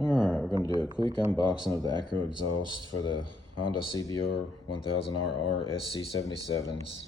Alright, we're going to do a quick unboxing of the Acro exhaust for the Honda CBR1000RR SC77s.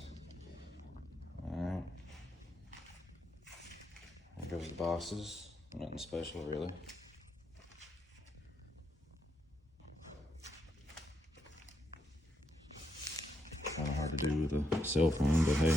Alright. There goes the boxes. Nothing special really. Kind of hard to do with a cell phone, but hey.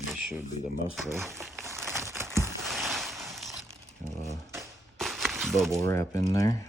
This should be the Muffler. Got a bubble wrap in there.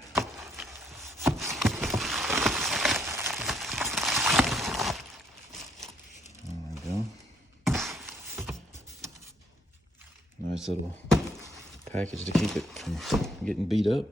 Nice little package to keep it from getting beat up.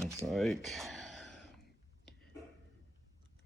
Looks like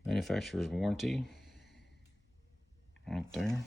manufacturer's warranty right there.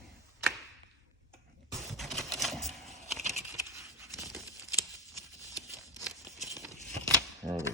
Probably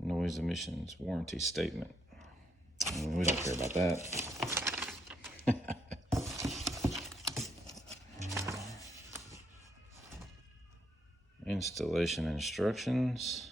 noise emissions warranty statement. I mean, we don't care about that. Installation instructions.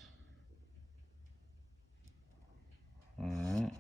Alright.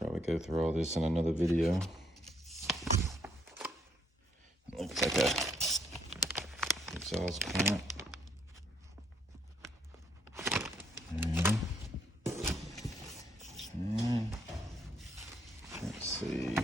Probably go through all this in another video. Looks like a exhaust clamp. Let's see.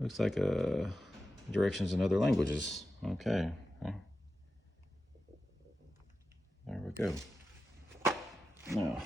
Looks like directions in other languages. Okay. There we go. Now,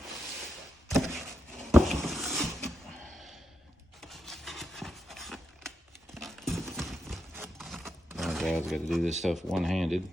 my dad's got to do this stuff one-handed.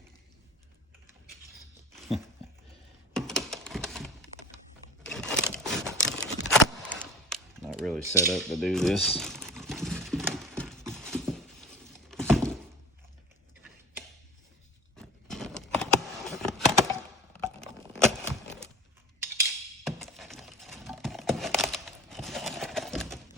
Not really set up to do this.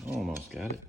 Almost got it.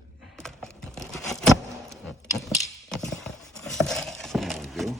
There we go.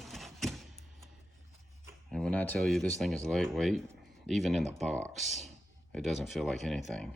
And when I tell you this thing is lightweight, even in the box, it doesn't feel like anything.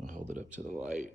I'll hold it up to the light.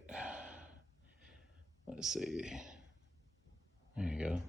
Let's see. There you go.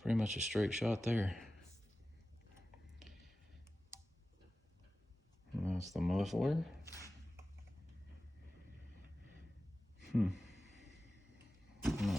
Pretty much a straight shot there. And that's the muffler. Not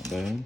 bad.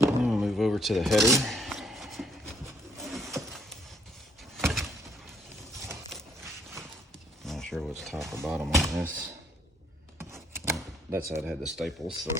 Then we'll move over to the header. Not sure what's top or bottom on this. That side had the staples, so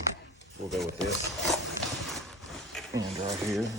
we'll go with this. And right here.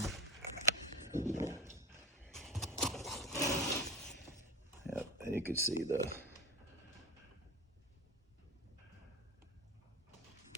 Yep, and you can see the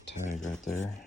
tag right there.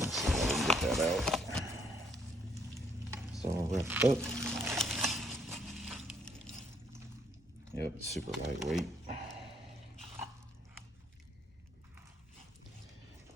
Let's see if I can get that out. It's all wrapped up. Yep, it's super lightweight.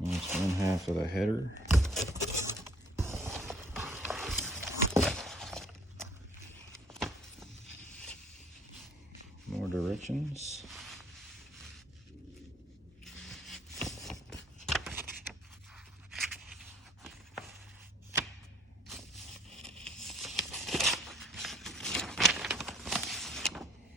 That's one half of the header. instructions.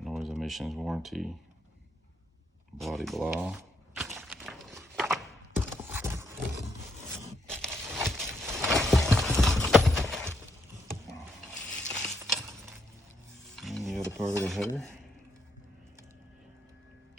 Noise emissions warranty, blah de blah. And the other part of the header.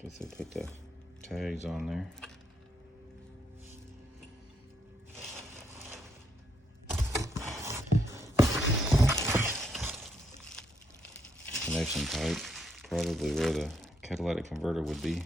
Guess they put the tags on there. Connection pipe, probably where the catalytic converter would be.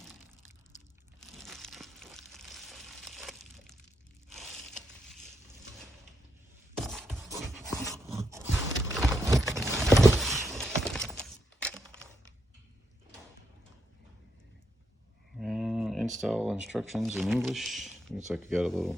And install instructions in English. Looks like you got a little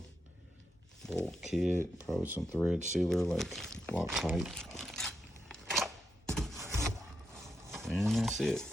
bolt kit, probably some thread sealer like Loctite. And that's it.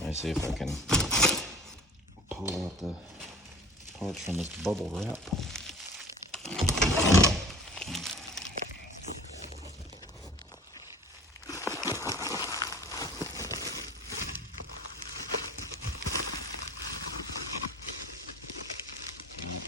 Let me see if I can pull out the parts from this bubble wrap.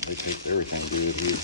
They take everything good here.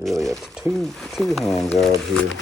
Really a two-hand job here.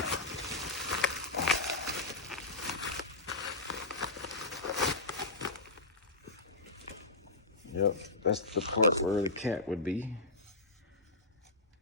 Yep, that's the part where the cat would be.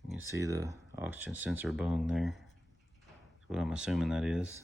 You see the oxygen sensor bung there. That's what I'm assuming that is.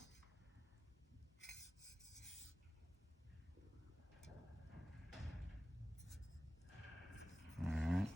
Alright.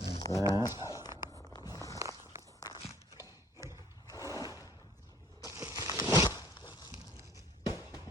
There's that.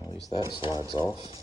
At least that slides off.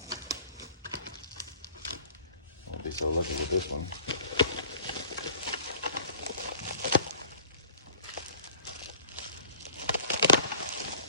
I'll be so lucky with this one.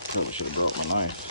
Probably should have brought my knife.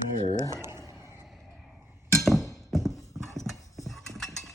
There.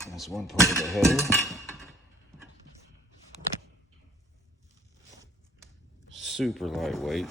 That's one part of the header. Super lightweight.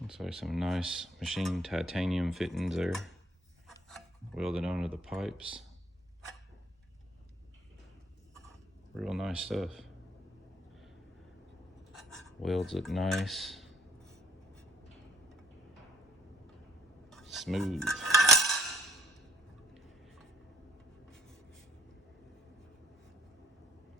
Looks like some nice machine titanium fittings there, welded onto the pipes. Real nice stuff. Welds look nice. Smooth.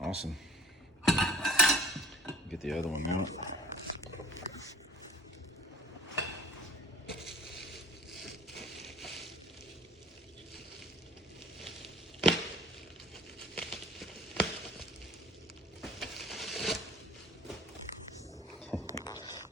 Awesome. Get the other one out.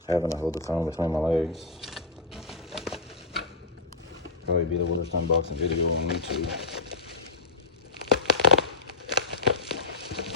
Having to hold the phone between my legs. Probably be the worst unboxing video on YouTube.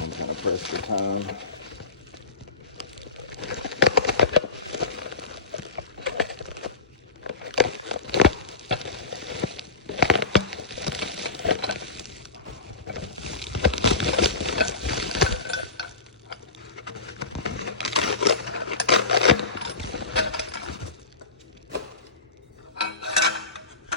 I'm kind of pressed for time.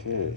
Okay.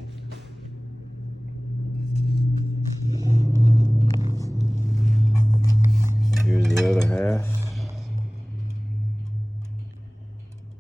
Here's the other half.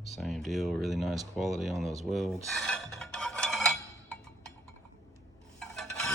Same deal, really nice quality on those welds.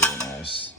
Really nice.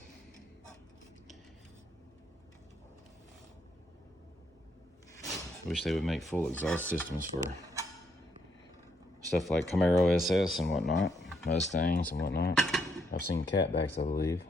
Wish they would make full exhaust systems for stuff like Camaro SS and whatnot, Mustangs and whatnot. I've seen catbacks, I believe.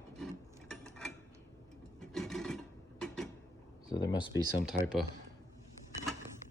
So there must be some type of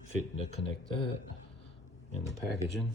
fitting to connect that in the packaging.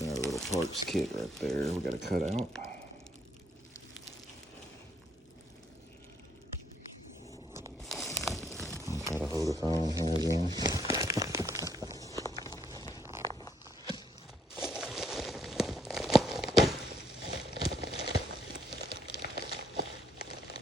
And our little parts kit right there, we got to cut out. I'll try to hold the phone here again.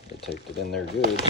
They taped it in there good.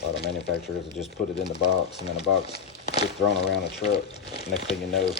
A lot of manufacturers will just put it in the box, and then the box gets thrown around a truck. Next thing you know,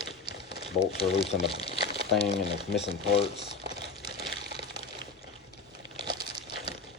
bolts are loose on the thing and it's missing parts.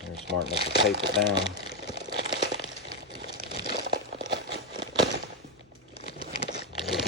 They're smart enough to tape it down. There we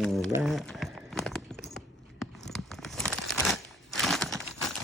go. More of that.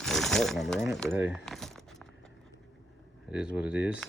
There's a part number on it, but hey, it is what it is.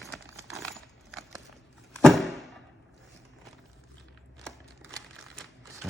So,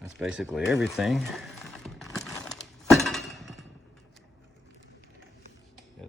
that's basically everything. Got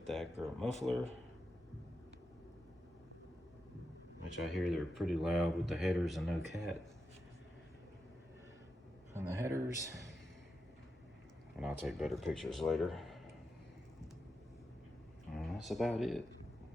the Akrapovic muffler, which I hear they're pretty loud with the headers and no cat on the headers. And I'll take better pictures later. And that's about it.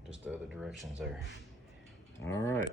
Just the other directions there. All right.